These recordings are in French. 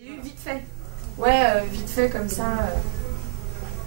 J'ai eu vite fait. Ouais, vite fait comme ça.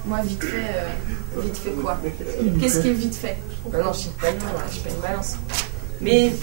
Moi, vite fait quoi? Qu'est-ce qui est vite fait? Non, je suis pas une balance. Mais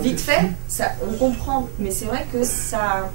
vite fait, ça, on comprend. Mais c'est vrai que ça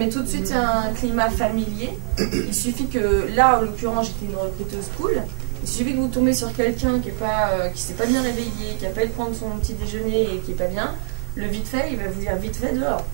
met tout de suite un climat familier. Il suffit que, là, en l'occurrence, j'étais une recruteuse cool. Il suffit que vous tombez sur quelqu'un qui s'est pas bien réveillé, qui a pas eu de prendre son petit déjeuner et qui est pas bien. Le vite fait, il va vous dire vite fait dehors.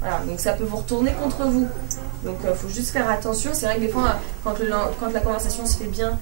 Voilà, donc ça peut vous retourner contre vous. Donc il faut juste faire attention. C'est vrai que des fois, quand la conversation se fait bien,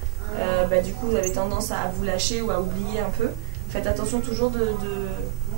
du coup vous avez tendance à vous lâcher ou à oublier un peu. Faites attention toujours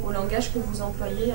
au langage que vous employez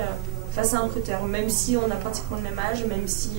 face à un recruteur. Même si on a pratiquement le même âge, même si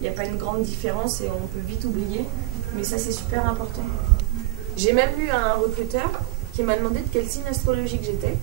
il n'y a pas une grande différence et on peut vite oublier. Mais ça c'est super important. J'ai même eu un recruteur qui m'a demandé de quel signe astrologique j'étais.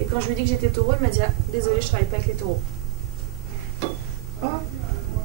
Et quand je lui ai dit que j'étais taureau, il m'a dit ah, désolé, je travaille pas avec les taureaux. Oh.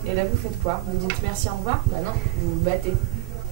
Et là, vous faites quoi? Vous dites merci, au revoir? Bah non, vous vous battez.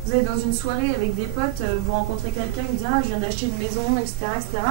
Vous êtes dans une soirée avec des potes, vous rencontrez quelqu'un qui dit ah, je viens d'acheter une maison, etc., etc.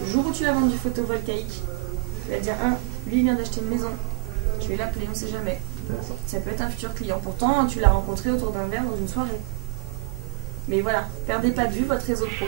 Le jour où tu vas vendre du photovoltaïque, tu vas dire ah, lui il vient d'acheter une maison. Je vais l'appeler, on sait jamais. Ça peut être un futur client. Pourtant, tu l'as rencontré autour d'un verre dans une soirée. Mais voilà, perdez pas de vue votre réseau pro.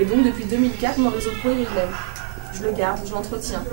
Et donc, depuis 2004, mon réseau pro, il est le même. Je le garde, je l'entretiens.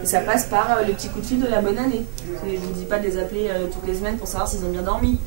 Et ça passe par les petits coups de fil de la bonne année. Je ne vous dis pas de les appeler toutes les semaines pour savoir s'ils ont bien dormi.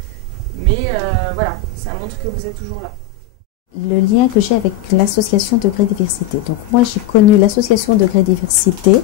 Mais voilà, ça montre que vous êtes toujours là. Le lien que j'ai avec l'association Degré Diversité. Donc moi j'ai connu l'association Degré Diversité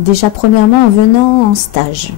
déjà premièrement en venant en stage.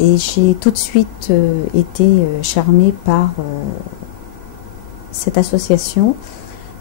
Et j'ai tout de suite été charmée par cette association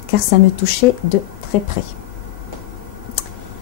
car ça me touchait de très près.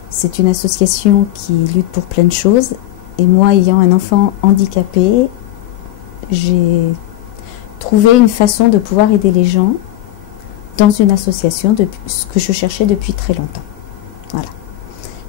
C'est une association qui lutte pour plein de choses et moi ayant un enfant handicapé, j'ai trouvé une façon de pouvoir aider les gens dans une association, ce que je cherchais depuis très longtemps. Voilà.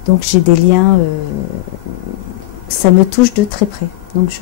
Donc j'ai des liens, ça me touche de très près. Donc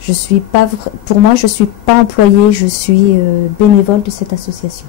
je suis pas, pour moi je suis pas employée, je suis bénévole de cette association.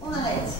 On arrête.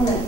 On arrête.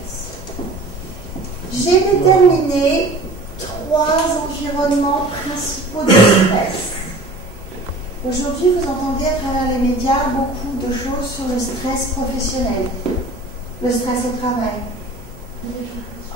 J'ai déterminé 3 environnements principaux de stress. Aujourd'hui, vous entendez à travers les médias beaucoup de choses sur le stress professionnel, le stress au travail.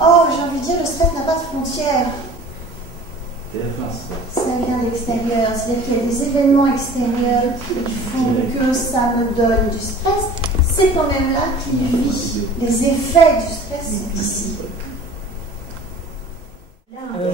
Oh, j'ai envie de dire, le stress n'a pas de frontières. Ça vient de l'extérieur, c'est-à-dire qu'il y a des événements extérieurs qui font que ça me donne du stress. C'est quand même là qu'il vit. Les effets du stress sont ici.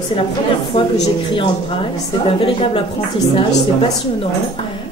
C'est la première fois que j'écris en braille, c'est un véritable apprentissage, c'est passionnant.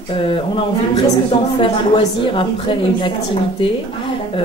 On a envie presque d'en faire loisir après une activité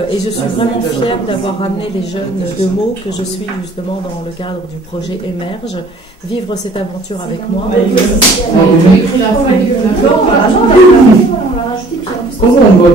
et je suis vraiment fière d'avoir ramené les jeunes de Meaux que je suis justement dans le cadre du projet Émerge, vivre cette aventure avec moi. Comment on va?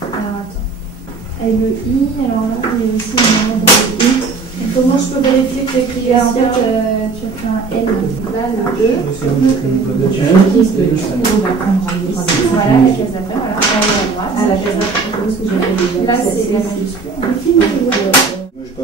Alors attends. Et le I, alors là, il y a aussi un ordre de I. Et comment je peux vérifier que tu écris bien? En fait, tu as fait un L, là, le E. On va prendre ici. Voilà, la case d'après, voilà. À droite. À la case d'après, ce que j'ai fait déjà. Là, c'est la majuscule.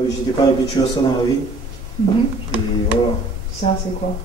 J'étais pas habitué à ça dans la vie. Et voilà. Ça, c'est quoi?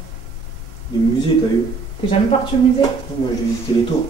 Les musées, t'as vu? T'es jamais parti au musée? Moi, j'ai visité les tours.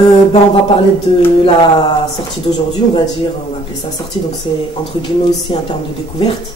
On va parler de la sortie d'aujourd'hui, on va appeler ça sortie, donc c'est entre guillemets aussi un terme de découverte,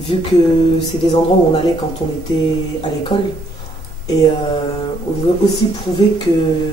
vu que c'est des endroits où on allait quand on était à l'école, et on veut aussi prouver que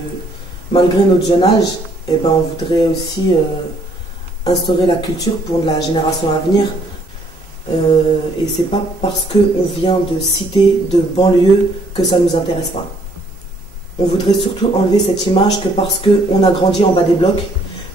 malgré notre jeune âge, on voudrait aussi instaurer la culture pour la génération à venir, et c'est pas parce qu'on vient de cité, de banlieue, que ça nous intéresse pas. On voudrait surtout enlever cette image que parce qu'on a grandi en bas des blocs,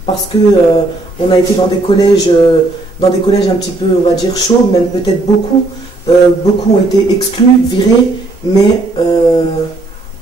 parce qu'on a été dans des collèges un petit peu, on va dire, chauds, même peut-être beaucoup. Beaucoup ont été exclus, virés, mais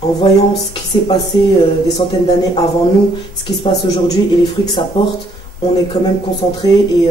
en voyant ce qui s'est passé des centaines d'années avant nous, ce qui se passe aujourd'hui et les fruits que ça porte, on est quand même concentré et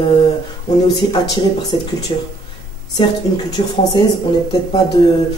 on est aussi attiré par cette culture. Certes, une culture française, on n'est peut-être pas de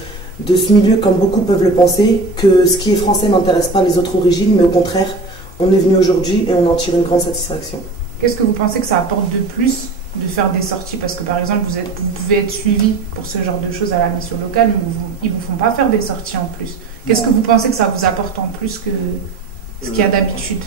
ce milieu comme beaucoup peuvent le penser, que ce qui est français n'intéresse pas les autres origines, mais au contraire, on est venu aujourd'hui et on en tire une grande satisfaction. Qu'est-ce que vous pensez que ça apporte de plus de faire des sorties? Parce que par exemple, vous pouvez être suivi pour ce genre de choses à la mission locale, mais ils ne vous font pas faire des sorties en plus. Qu'est-ce que vous pensez que ça vous apporte en plus que ce qu'il y a d'habitude?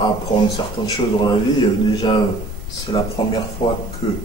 Apprendre certaines choses dans la vie. Déjà, c'est la première fois que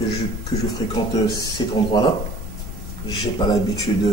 je fréquente cet endroit-là. J'ai pas l'habitude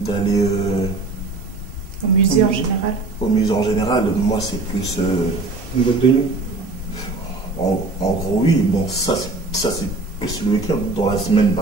d'aller au musée en général. Au musée en général, moi c'est plus une boîte de nuit. En gros oui, bon ça c'est plus le week-end. Dans la semaine,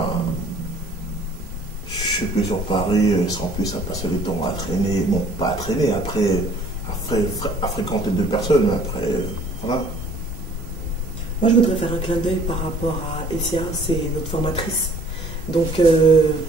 je suis plus sur Paris, sans plus à passer le temps à traîner, bon pas à traîner, après à fréquenter deux personnes, après voilà. Moi je voudrais faire un clin d'œil par rapport à Essia, c'est notre formatrice. Donc,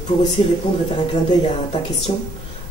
pour aussi répondre et faire un clin d'œil à ta question,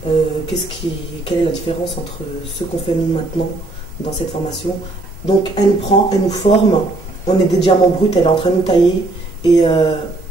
quelle est la différence entre ce qu'on fait nous maintenant dans cette formation? Donc, elle nous prend, elle nous forme, on est des diamants bruts, elle est en train de nous tailler et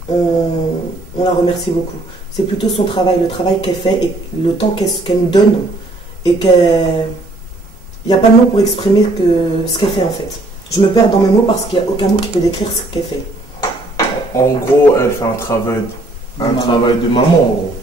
on la remercie beaucoup. C'est plutôt son travail, le travail qu'elle fait et le temps qu'elle nous donne et il n'y a pas de mots pour exprimer ce qu'elle fait en fait. Je me perds dans mes mots parce qu'il n'y a aucun mot qui peut décrire ce qu'elle fait. En gros, elle fait un travail de maman, en gros.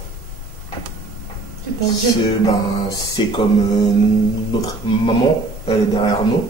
C'est comme notre maman, elle est derrière nous.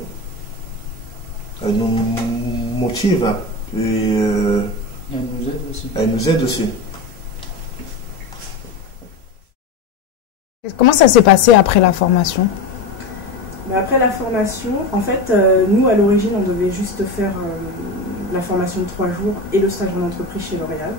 Elle nous motive et elle nous aide aussi. Elle nous aide aussi. Comment ça s'est passé après la formation? Après la formation, en fait, nous à l'origine, on devait juste faire la formation de 3 jours et le stage en entreprise chez L'Oréal.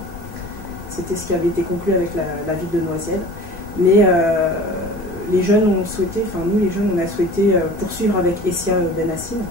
C'était ce qui avait été conclu avec la ville de Noisiel. Mais les jeunes ont souhaité, enfin nous les jeunes, on a souhaité poursuivre avec Essia Benassine,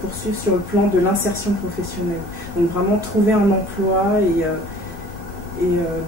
poursuivre sur le plan de l'insertion professionnelle. Donc vraiment trouver un emploi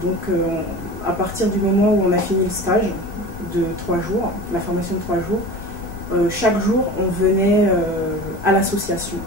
donc à partir du moment où on a fini le stage de 3 jours, la formation de 3 jours, chaque jour on venait à l'association.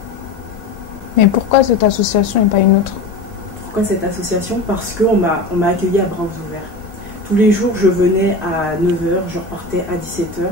Mais pourquoi cette association et pas une autre? Pourquoi cette association? Parce qu'on m'a accueilli à bras ouverts. Tous les jours je venais à 9h, je repartais à 17h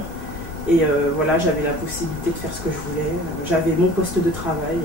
et voilà, j'avais la possibilité de faire ce que je voulais, j'avais mon poste de travail.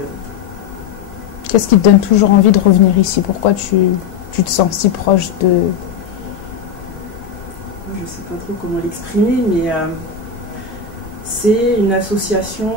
Qu'est-ce qui te donne toujours envie de revenir ici? Pourquoi tu te sens si proche de... Je ne sais pas trop comment l'exprimer, mais c'est une association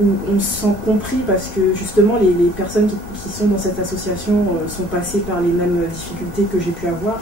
où on se sent compris parce que justement les personnes qui sont dans cette association sont passées par les mêmes difficultés que j'ai pu avoir.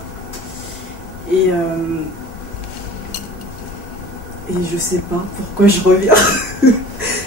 Et je ne sais pas pourquoi je reviens.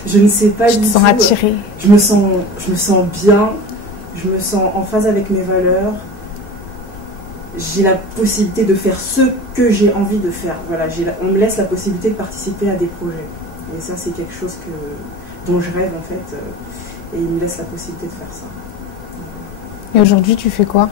Je ne sais pas du tout. Je te sens attirée. Je me sens bien. Je me sens en phase avec mes valeurs. J'ai la possibilité de faire ce que j'ai envie de faire. Voilà, on me laisse la possibilité de participer à des projets. Et ça, c'est quelque chose dont je rêve en fait. Et ils me laissent la possibilité de faire ça. Et aujourd'hui, tu fais quoi?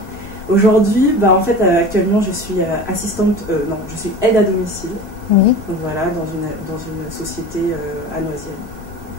Aujourd'hui, en fait, actuellement, je suis je suis aide à domicile. Oui. Donc voilà, dans une société à Noisiel.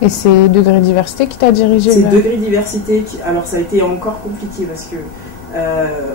Et c'est Degré Diversité qui t'a dirigé? C'est Degré Diversité alors ça a été encore compliqué parce que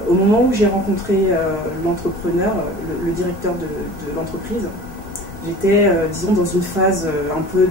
au moment où j'ai rencontré l'entrepreneur, le directeur de l'entreprise, j'étais, disons, dans une phase un peu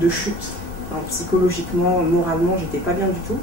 de chute. Hein, psychologiquement, moralement, j'étais pas bien du tout.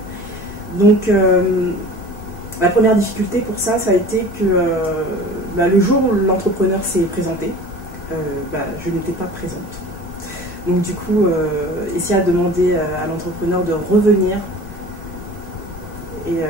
Donc la première difficulté pour ça a été que le jour où l'entrepreneur s'est présenté, je n'étais pas présente. Donc du coup, Essia a demandé à l'entrepreneur de revenir et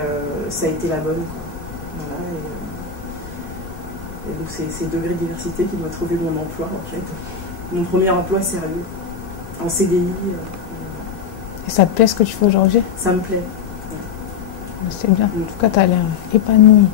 ça a été la bonne. Voilà, et donc c'est Degré Diversité qui m'a trouvé mon emploi en fait. Mon premier emploi sérieux, en CDI. Et ça te plaît ce que tu fais aujourd'hui? Ça me plaît. C'est bien. En tout cas, tu as l'air épanouie.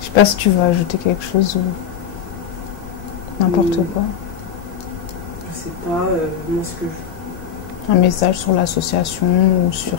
Je sais pas si tu veux ajouter quelque chose ou n'importe quoi. Je sais pas, moi ce que Un message sur l'association ou sur...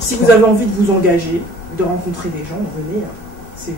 si vous avez envie de vous engager, de rencontrer des gens, venez.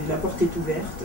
La porte est ouverte.